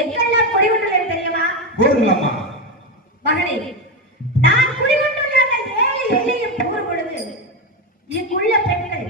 எங்கெல்லாம் குடிகொண்டுள்ளேன் தெரியுமா? கூறுங்களம்மா. மகனே, நான் குடிகொண்டுள்ள அந்த 7 எல்லையும் கூறு பொழுது இங்குள்ள பெண்கள்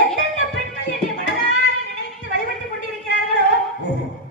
எந்தெந்த பெண்கள் என்னை மனதார நினைத்து வழிபட்டுக் கொண்டிருக்கிறார்களோ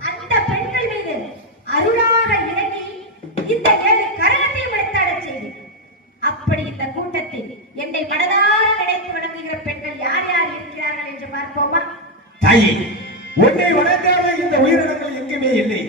அந்த பெண்கள் மீது அருளாக இறங்கி இந்த 7 கரகத்தையும் எடுத்தாடச் செய்து அப்படி இந்த கூட்டத்தில் என்னை மனதார நினைத்து வணங்குகிற பெண்கள் யார் யார் இருக்கிறார்கள் என்று பார்ப்போமா? தாயே, உன்னை வணங்காத இந்த உயிரினங்கள் எங்குமே இல்லை.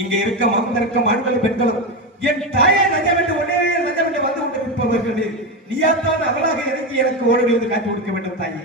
இங்க இருக்க மந்திருக்கும் ஆண்களும் பெண்களும் என் தாயை நஞ்சமென்று உடனே நஞ்சமென்று வந்து கொண்டிருப்பவர்கள் நீயாத்தான் அவளாக இறங்கி எனக்கு ஓடி வந்து காட்டி கொடுக்க வேண்டும் தாயே.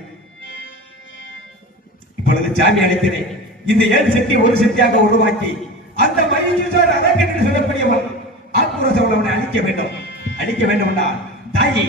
இப்பொழுது சாமி அழைக்கிறேன். இந்த 7 செட்டி ஒரு செட்டியாக உருவாக்கி அந்த மகிழ்ச்சியோர் அதற்கு என்று சொல்லக்கூடியவன் ஆக்குரச அவனை அழிக்க வேண்டும். அழிக்க வேண்டும் தாயே,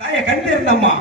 தாயை கண்டிருந்தம்மா.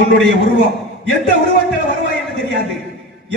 உன்னுடைய உருவம் எந்த உருவத்தில் வருவாய் என்று தெரியாது,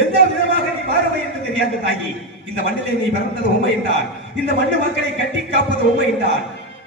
எந்த விதமாக நீ மாறுவாய் என்று தெரியாது தாயே. இந்த மண்ணிலே நீ பிறந்தது உண்மை என்றால், இந்த மண்ணு மக்களை கட்டி காப்பது உண்மை என்றால்,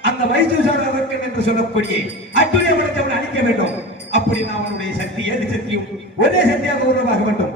அந்த மைசூசாரவர்க்கன் என்று சொல்லக்கூடிய அட்டுடைய அவனை அழிக்க வேண்டும். அப்படி நான் அவனுடைய சக்தி 7 சக்தியும் ஒரே சக்தியாக உருவாக வேண்டும்.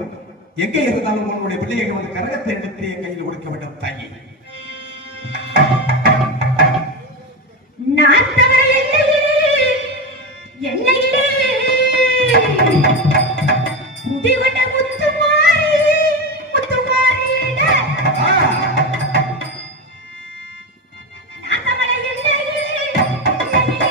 எங்கே இருந்தாலும் உன்னுடைய பிள்ளைகள் வந்து கரகத்தை எடுத்து என் கையில் கொடுக்க வேண்டும் தாயே. நான் தவறு என்னையிலே குடிகொண்ட முத்து